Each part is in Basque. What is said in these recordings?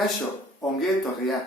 Kaixo, ongi etorria,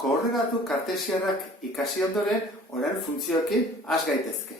koordinatu kartesiarrak ikasi ondoren orain funtzioekin has gaitezke.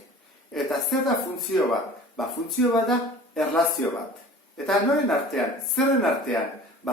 Eta zer da funtzio bat? Funtzio bat da erlazio bat. Eta noren artean, zerren artean?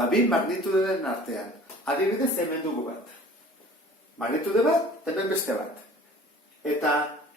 Bi magnitudeen artean. Adibidez hemen dugu bat. Magnitude bat, hemen beste bat. Eta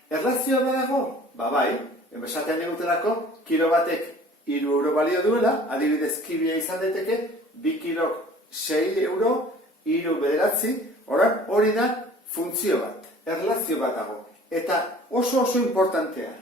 erlazioa badago? Bai, esatean egutelako, kilo batek 3 euro balio duela, adibidez kibia izan daiteke, 2 kilok 6 euro, 3 bederatzi, hori da funtzio bat, erlazio bat dago. Eta oso importantea.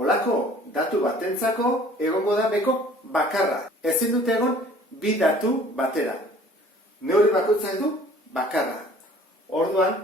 Olako datu batentzako egongo da beko bakarra. Ezin dute egon bi datu batera. Neurri bakoitzak du bakarra. Orduan,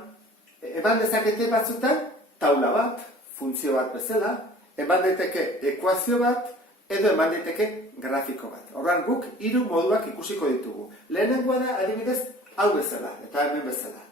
eman dezakete batzutan taula bat, funtzio bat bezala, eman daiteke ekuazio bat, edo eman daiteke grafiko bat. Orduan guk 3 moduak ikusiko ditugu. Lehenengoa da adibidez hau bezala, eta hemen bezala.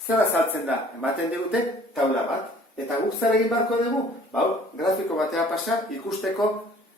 Zer azaltzen da, ematen digute taula bat, eta guk zer egin beharko dugu? Grafiko batera pasa ikusteko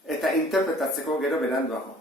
eta interpretatzeko gero beranduago.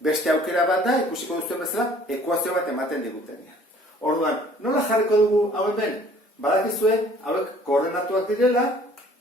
Beste aukera bat da, ikusiko duzuen bezala, ekuazio bat ematen digutenia. Orduan, nola jarriko dugu hau hemen? Badakizue, hauek koordenatuak direla,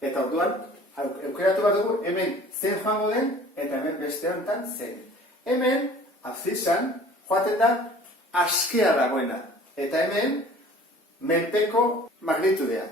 eta orduan, aukeratu bat dugu, hemen zen joango den, eta hemen beste honetan zen. Hemen, abzisan, joaten da, askea dagoena. Eta hemen, menpeko magnitudea.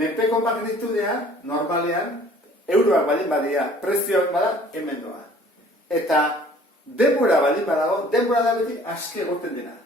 Menpeko magnitudea, normalean, euroak baldin badia, prezioak bada, hemen doa. Eta denbora baldin badago, denbora da beti aske egoten dena.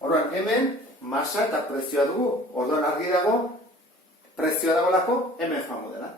Orduan, hemen, masa eta prezioa dugu. Orduan argi dago, prezioa dagolako, hemen joango dela.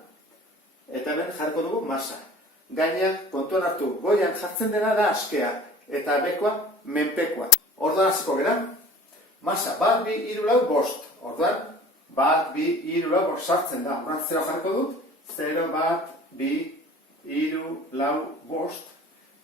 Eta hemen jarko dugu masa. Gainean, kontuan hartu, goian jartzen dena da askea, eta bekoa, menpekoa. Orduan hasiko gera, masa, 1, 2, 3, 4, 5. Orduan, 1, 2, 3, 4, 5 sartzen da. Orduan, 0 jarko dut, 0, 1, 2, 3, 4, 5.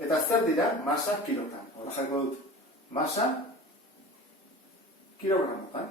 Eta zer dira, masa kilotan. Orduan jarko dut, masa kilogramotan.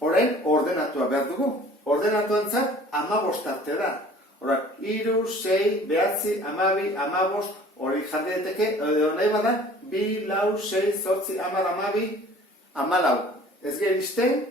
Orain, ordenatua behar dugu. Ordenatuantzat 15 arte da. Orduan, 3, 6, 9, 12, 15, hori jarri daiteke, edo nahi bada, 2, 4, 6, 8, 10, 12, 14. Ez geristen,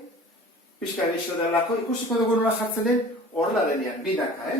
pixka gehiago delako, ikusiko dugu nola jartzen den, horrela denean, binaka,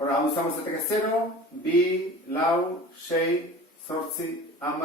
Hora, hau izango zateke 0, 2, 4, 6, 8, 10,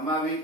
12,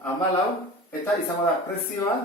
14, eta izango da prezioa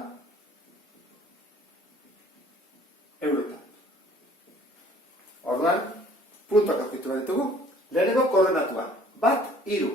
eurotan. Orduan, puntuak aurkitu behar ditugu. Lehenengo koordenatua. 1, 3.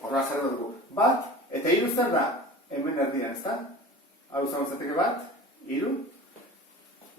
Horra jarri dugu. 1, eta 3 zer da? Hemen erdian, ez da? Hau izango zateke 1, 3.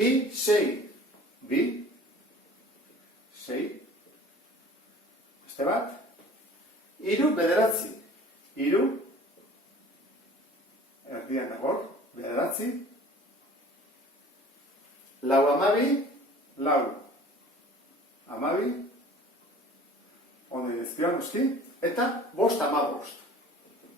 2, 6. 2, 6. Beste bat. 3, bederatzi. 3. Erdian dagor. Bederatzi. 4, 12. 4. 12. Ondo idezkioan, noski. Eta 5, 15.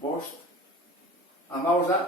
5. 15 da,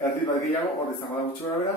erdi bat gehiago, hori izango da gutxi bera.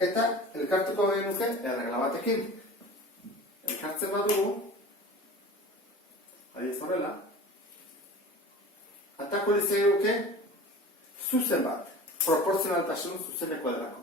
Eta elkartuko genuke erregla batekin. Elkartzen badugu, adiz horrela, atako dizeguke zuzen bat, proportzionaltasun zuzeneko delako.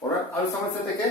Horren, hau izango izateke,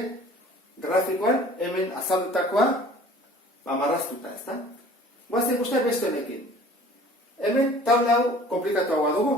grafikoan hemen azaldutakoa marraztuta, ezta? Guazen guztiak beste honekin. Hemen taula hau komplikatuagoa dugu.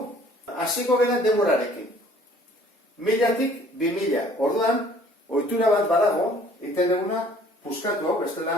Hasiko gara denborarekin. 1000-tik 2000. Orduan, ohitura bat badago, egiten duguna, puskatu hau, bestela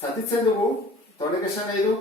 zatitzen dugu, eta honek esan nahi du,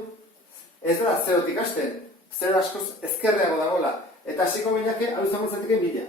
ez da zerotik hasten, zero askoz ezkerreago dagoela, eta hasiko binake, hau izango zateke 1000.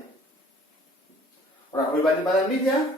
Hora, hori baldin badan 1000,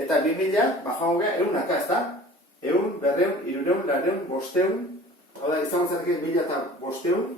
eta 2000, joango gara, 100aka, ez da? 100, 200, 300, 400, 500, hau da, izango zateke 1000 eta 500,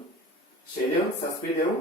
600, 700,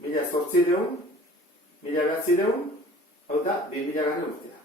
1800, 1900, hau da, 2000 garri urtea.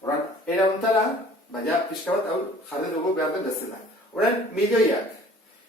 Horan, era hontara, baina pixka bat hau jarri dugu behar den bezala. Horan, milioiak.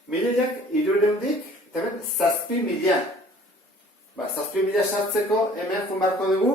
Milioiak 300-dik, eta ben, 7.000. 7.000 sartzeko hemen junbarko dugu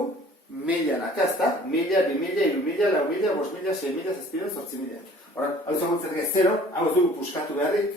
milanaka, ez da? 1000, 2000, 3000, 4000, 5000, 6000, 7000, 8000. Horan, hau izango zer 0, hau ez dugu puskatu beharrik.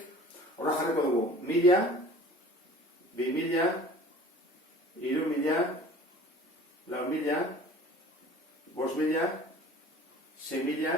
Horra jarriko dugu 1000, 2000, 3000, 4000, 5000, 6000,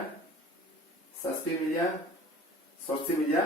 7000, 8000,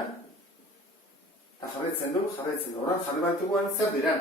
eta jarraitzen du. Horan, jarri baituguan zer diran.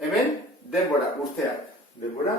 Hemen, denbora, urteak. Denbora,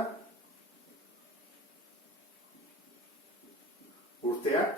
urteak.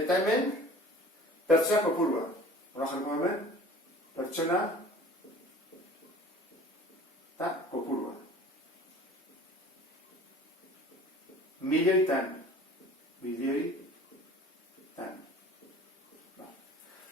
Eta hemen, pertsona kopurua. Hora jarriko hemen, pertsona eta kopurua. Milioitan.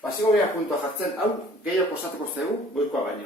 Basiko gehiago puntua jartzen, hau gehiago kostatuko zegu, goikoa baino,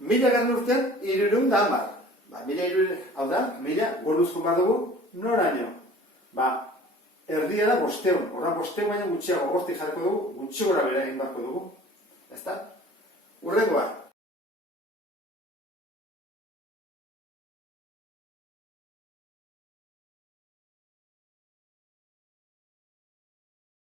1000 garren urtean, 310. 1000, hau da, 1000, goruzko bat dugu, noraino? Erdia da 500, horra 500 baina gutxiago, hortik jarriko dugu, gutxi gora bera egin barko dugu. Ezta? Urrengoa.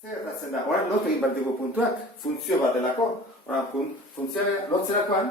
Zer gertatzen da? Horan lotu egin bat dugu puntuak, funtzio bat delako. Horan funtzioa lotzerakoan,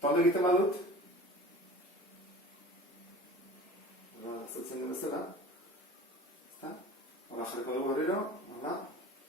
eta ondo egiten badut, azaltzen den bezala, hola jarriko dugu berriro,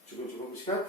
txukun pixkat.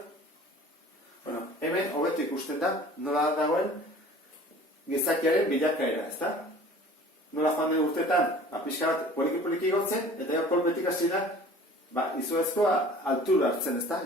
Hemen hobeto ikusten da, nola dagoen gizakiaren bilakaera, ezta? Nola joan den urtetan, pixka bat poliki igotzen, eta gero kolpetik hasi da, izuezko altura hartzen, ezta?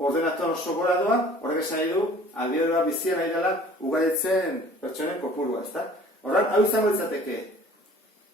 Ordenatuan oso gora doa, horrek esan nahi du, albideroa bizia nahi dela ugaritzen pertsonen kopurua, ezta? Horran, hau izango ditzateke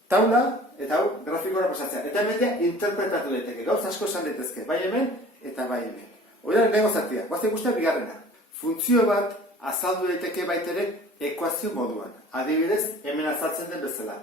taula, eta hau grafikora pasatzea. Eta hemen ja interpretatu daiteke, gauz asko esan daitezke, bai hemen eta bai hemen. Hori da, lehenengo zatia, guazte ikusten bigarrena. Funtzio bat azaldu daiteke baitere ekuazio moduan. Adibidez, hemen azaltzen den bezala.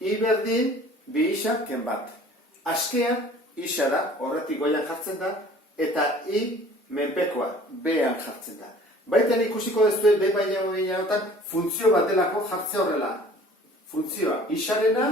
I berdin, bi isa, ken bat. Askean, isa da, horretik goian jartzen da, eta I menpekoa, B-an jartzen da. Baitean ikusiko dezue, B baina gehienetan, funtzio bat delako jartzea horrela. Funtzioa, isarena,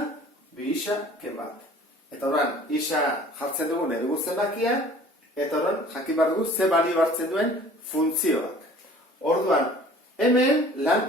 bi isa, ken bat. Eta horren, isa jartzen dugu nahi dugu zenbakia, eta horren, jakin behar dugu, ze balio hartzen duen funtzioak. Orduan, hemen lan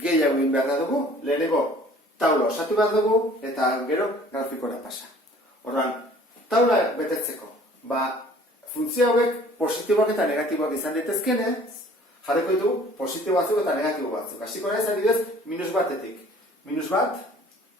gehiago egin behar dugu, lehenengo taula osatu behar dugu, eta gero grafikora pasa. Orduan, taula betetzeko, funtzio hauek positiboak eta negatiboak izan daitezkenez, jarriko ditugu positibo batzuk eta negatibo batzuk. Hasiko naiz adibidez, minus batetik. Minus bat,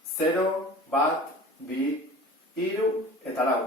0, bat, bi, hiru eta lau.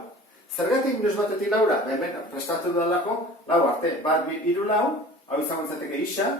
Zergatik minus batetik laura? Hemen prestatu dudalako, lau arte. Bat, bi, hiru, lau, hau izango izateke isa,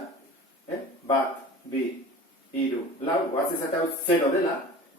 bat, bi, hiru, lau, guatzen izate hau 0 dela,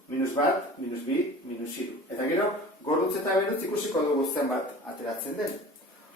minus bat, minus bi, minus hiru. Eta gero, gorutz eta berutz ikusiko dugu zenbat ateratzen den.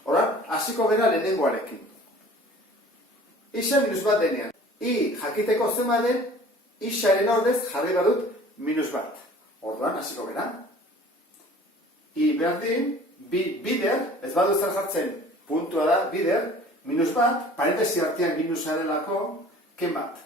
Horan, hasiko gara lehenengoarekin. Isa minus bat denean. I jakiteko zenbat den, isaren ordez jarri badut minus bat. Orduan, hasiko gara. I berdin, bider, ez badu zer jartzen, puntua da, bider, minus bat, parentesi artean minusa delako, ken bat.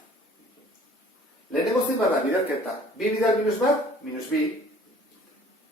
Lehenengo zenbat da, biderketa. Bi bider minus bat, minus bi,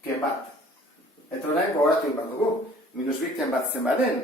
ken bat. Eta orain gogoratu egin behar dugu. Minus bi ken bat zenbat den.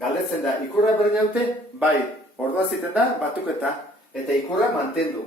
Galdetzen da, ikurra berdin dute, bai, ordua ziten da, batuketa, eta ikurra mantendu.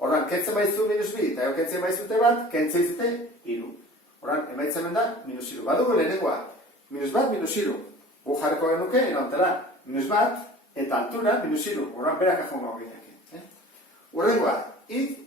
Orduan, kentzen baizu minus bi, eta kentzen baizute bat, kentzen izute, hiru. Orduan, emaitzen da, minus hiru. Badugu lehenengoa, minus bat, minus hiru. Gu jarriko genuke, enantela, minus bat, eta altura, minus hiru. Orduan, berak ajongo gineak. Urrengoa, it,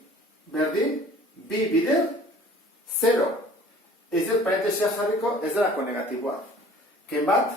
berdin, bi bider, 0. Ez dut parentesia jarriko, ez delako negatiboa. Ken bat,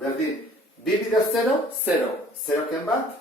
berdin, bi bider 0, 0. 0 ken bat,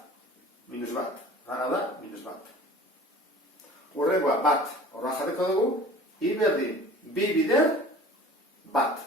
minus bat. Gana da, minus bat. Urrengoa, bat. Horra jarriko dugu, i berdin, bi bider, bat.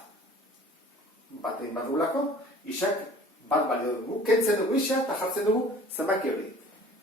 Bat egin bat dugulako, isak bat balio dugu. Kentzen dugu isa, eta jartzen dugu zenbaki hori.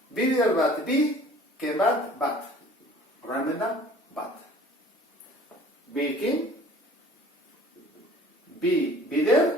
Bi bider bat, bi, ken bat, bat. Horra hemen da, bat. Bikin, bi bider,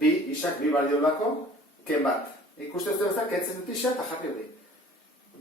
bi isak bi balio lako, ken bat. Ikusten zuen bezala, kentzen dut isa eta jarri hori.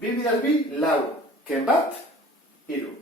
Bi bider bi, lau, ken bat, iru.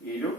Iru.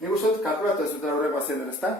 Nik uste dut kalkulatu ez duten aurrekoa zen den, ezta?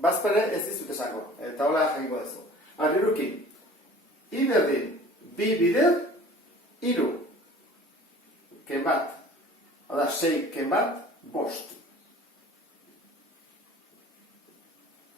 Bazpere ez dizut esango, eta hola jakingo dezu. Arrirukin, i berdin, bi bider, iru. Ken bat. Hau da, 6 ken bat, 5.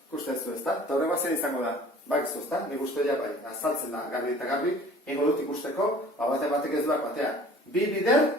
Ikusten zu, ezta? Eta horrengoa zen izango da. Bakizu, ezta? Nik uste ja bai, azaltzen da, garbi eta garbi, ego dut ikusteko, batek ez duak batea. Bi bider,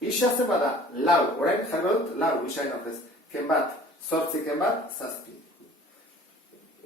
isa zen bada, lau. Orain, jarri dut, lau, isain horrez. Ken bat, 8 ken bat, 7.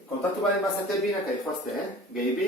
Kontatu baren bazate binak joazte, Gehi bi,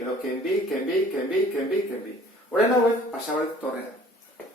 edo ken bi. Orain hauek, pasabaretu torrea.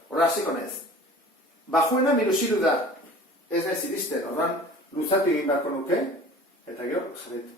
Horra hasiko nez. Bajuena minusiru da. Ez nahez iristen, ordan luzatu egin beharko nuke, eta gero jarretu.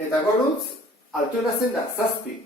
Eta gorutz, altuena zen da, 7.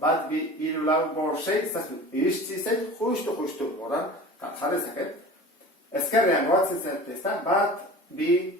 Bat, bi, iru, lau, 5, 6, 7. Iristzi zen, justu. Ordan, jarrezaket. Ezkerrean goatzen zen, ezta? Bat, bi,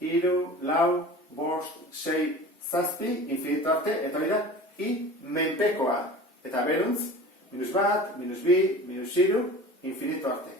iru, lau, 5, 6, 7, infinito arte, eta hori da, i menpekoa. Eta beruntz, minus bat, minus bi, minus iru, infinito arte.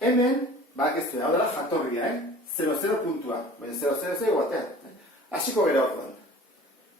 Hemen, bak ez du, hau dela jatorria, 0,0 puntua. Baina 0,0 guatea. Hasiko gara orduan.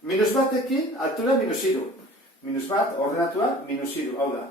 Minus batekin, altura minus iru. Minus bat, ordenatua, minus iru, hau da.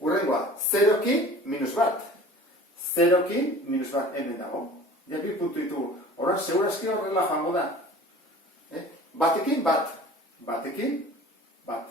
Urrengoa, 0kin, minus bat. 0kin, minus bat, hemen dago. Ja, bi puntu ditugu. Horren, seguraski horrela joango da. Batekin, bat. Batekin, bat.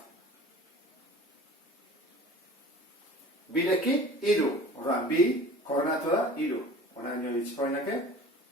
Birekin, iru. Horren, bi, koordinatu da, iru. Hona nio ditxiko bainake,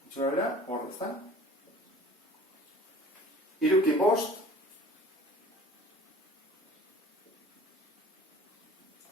ditxiko bera, hor, ezta? Irukin 5.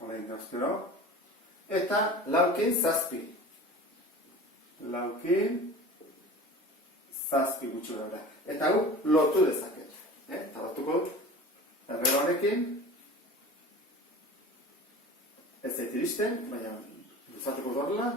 Horrein dozkero. Eta laukin 7. Laukin 7 gutxu bera. Eta hau lotu dezaket. Eta lotuko dut, errero honekin, ez zait iristen, baina luzatuko dorrela,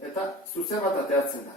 eta zuzen bat ateatzen da.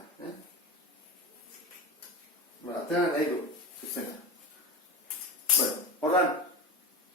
Atean nahi du, zuzena. Horran,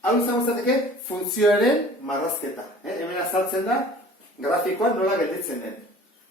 hau izango zateke funtzioaren marrazketa. Hemen azaltzen da, grafikoan nola gelditzen den.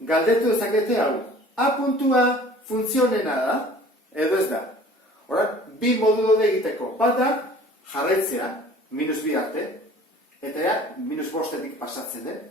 Galdetu dezakete hau. A puntua funtzionena da, edo ez da. Horran, bi modu daude egiteko. Bat da, jarraitzea, minus 2 arte, eta ja, minus 5-etik pasatzen den.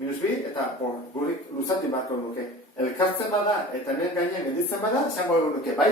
Minus 2, eta gurik luzatu beharko nuke. Elkartzen bada, eta hemen gainean gelditzen bada, esango nuke, bai,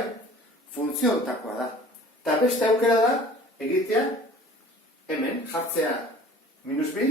funtziontakoa da. Eta beste aukera da, egitea, hemen, jartzea minus 2,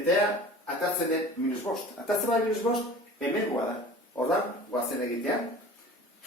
eta ja, atatzen den minus 5. Atatzen bada minus 5, hemen goa da. Ordan, goazen egitea.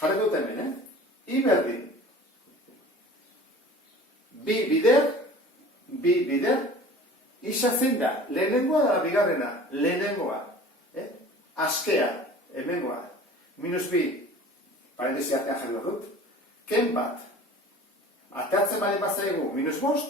Jarri dut hemen, I berdin. Bi bider, isa zein da, lehenengoa da bigarrena, lehenengoa. Askea, hemengoa. Minus 2, parentesi artean jarri dut. Ken bat. Atatzen balen bazaigu minus 5,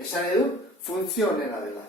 esan edu funtzionena dela.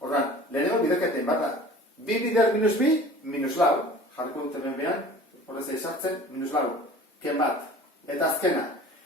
Horran, lehenengo bideketen bat da. Bi bider minus 2, minus lau. Jarriko dut hemen behan, horrez eizartzen, minus lau. Ken bat. Eta azkena,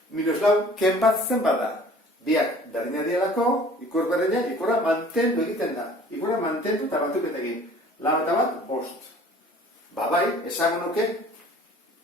minus lau, ken bat zen bada. Biak berdina dialako, ikur berdina, ikurra mantendu egiten da. Ikurra mantendu eta batuketa egin. Lau eta bat, 5. Ba bai, esango nuke,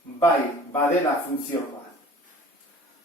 bai, badela funtzioa.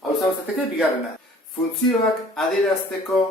Hau zauzateke, bigarrena. Funtzioak adierazteko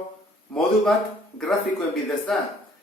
modu bat grafikoen bidez da.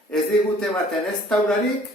Ez digute ematen ez taularik,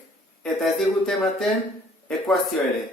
eta ez digute ematen ekuazio ere.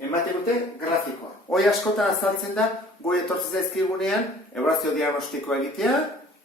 Ematen dute grafikoa. Hoi askotan azaltzen da, gure etortzen zaizkigunean, ebaluazio diagnostikoa egitea,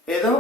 edo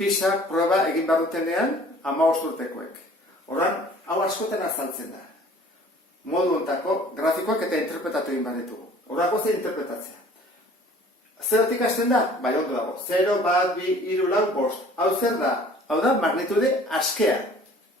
PISA proba egin behar dutenean 15 urtekoek. Horran, hau askotan azaltzen da. Modu ontako grafikoak eta interpretatu egin behar ditugu. Horrako zer interpretatzea. Zerotik hasten da? Bai, ondo dago. 0, bat, 2, 3, lau, 5. Hau zer da? Hau da, magnitude askea.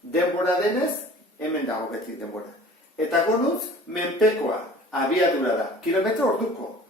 Denbora denez, hemen dago beti denbora. Eta gonutz, menpekoa, abiadura da. Kilometro orduko.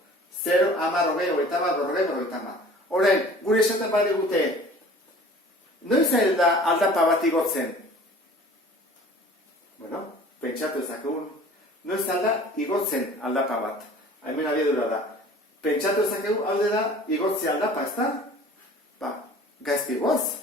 0, 10, 20, 30, 40. Horren, gure esaten bade gute, noiz da aldapa bat igotzen? Bueno, pentsatu ezakegun. Noiz alda igotzen aldapa bat. Hemen abiadura da. Pentsatu ezakegu alde da igotzea aldapa, ez da? Ba, gaizki goaz.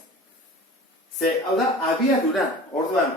Ze, hau da, abiadura. Orduan,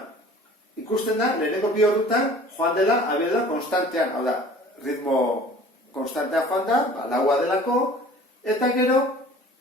ikusten da, lehenengo bi ordutan joan dela abiadura konstantean. Hau da, ritmo konstantean joan da, ba, laua delako, eta gero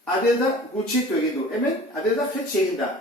abiadura gutxitu egin du. Hemen, abiadura jetxe egin da.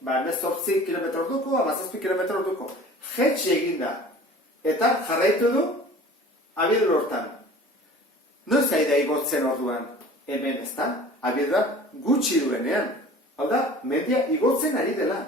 Ba, 18 kilometro orduko, 17 kilometro orduko. Jetxe egin da. Eta jarraitu du abiadura hortan. Noiz ari da igotzen orduan? Hemen, ez da? Abiadura gutxi duenean. Hau da, mendia igotzen ari dela.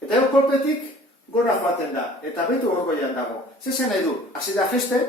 Eta ego kolpetik gora joaten da. Eta betu gorgoian dago. Zesan nahi du, hasi da jesten,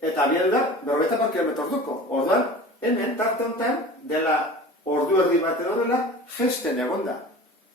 eta abiadura 40 kilometro orduko. Orduan, hemen, tarte honetan, dela ordu erdi bat edo dela, jesten egonda.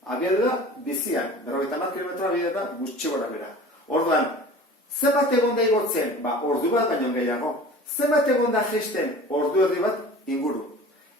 Abiadura bizian, 40 kilometro abiadura gutxi gora bera. Orduan, zenbat egonda igotzen? Ba, ordu bat baino gehiago. Zenbat egonda jesten? Ordu erdi bat inguru.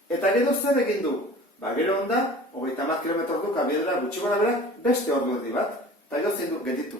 Eta gero zer egin du? Ba, gero onda, 30 kilometro orduko abiadura gutxi gora bera, beste ordu erdi bat. Eta gero zein du, gelditu.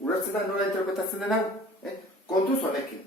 Ulertzen da nola interpretatzen den hau? Kontuz honekin.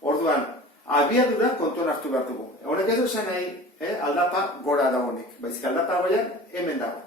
Orduan, abiadura kontuan hartu behar dugu. Honek ez du esan nahi, aldapa gora dagoenik. Baizik aldapa goian hemen dago.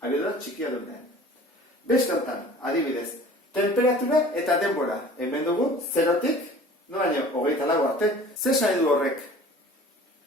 Abiadura txikia duenean. Beste honetan, adibidez, temperatura eta denbora. Hemen dugu, zerotik, noraino, 24 arte. Zer esan du horrek?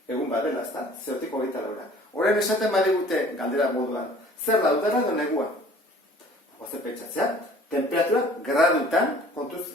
Egun bat dela, ezta? Zerotik 24. Horren esaten badigute galdera moduan. Zer da, udara edo negua? Oze pentsatzea, temperatura gradutan, kontuz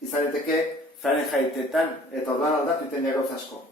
izaneteke Fahrenheitetan, eta orduan aldatu iten gauz asko.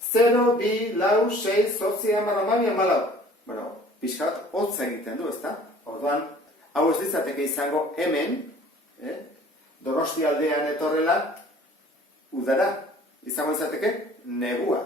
0, 2, 4, 6, 8, 10, 12. Bueno, pixka bat hotza egiten du, ezta? Orduan, hau ez ditzateke izango hemen, Donosti aldean etorrela, udara, izango izateke negua.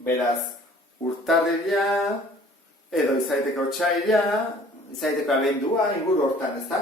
Beraz, urtarrila, edo izateke otsaila, izateke abendua, inguru hortan, ezta?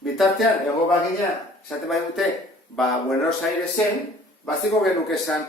Bitartean, ego bagina, esaten bai dute, ba, Buenos Airesen, baziko genuke esan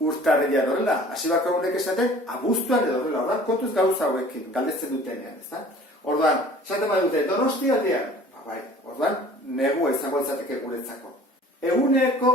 urtarrila edorrela. Hasi bako egunek esaten, abuztuan edorrela. Orduan, kontuz gauza hauekin, galdetzen dutenean, ezta? Orduan, esaten bai dute, Donosti aldean, ba, bai, orduan, negua izango izateke guretzako. Eguneko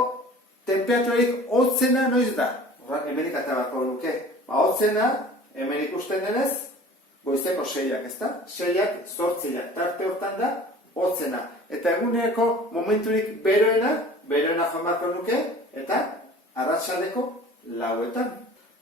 temperaturarik hotzena noiz da? Orduan, hemenik atabako nuke. Ba, hotzena, hemen ikusten denez, goizeko 6ak, ezta? 6ak, 8ak, tarte hortan da, hotzena. Eta eguneko momenturik beroena joan barko nuke, eta arratsaldeko 4etan.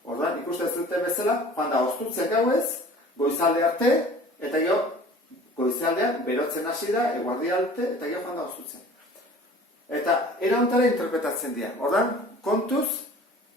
Orduan, ikusten zuten bezala, joan da oztutzen gauez, goizalde arte, eta gero goizaldean berotzen hasi da, eguerdi arte, eta gero joan da oztutzen. Eta era hontara interpretatzen dira. Orduan, kontuz,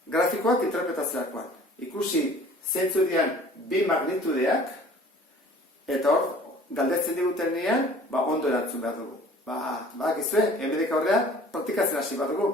grafikoak interpretatzerakoan. Ikusi zeintzu dian bi magnitudeak, eta hor, galdetzen diguten nian, ba, ondo erantzun behar dugu. Ba, gizue, hemedik aurrean, praktikatzen hasi bat dugu.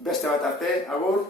Beste bat arte, agur.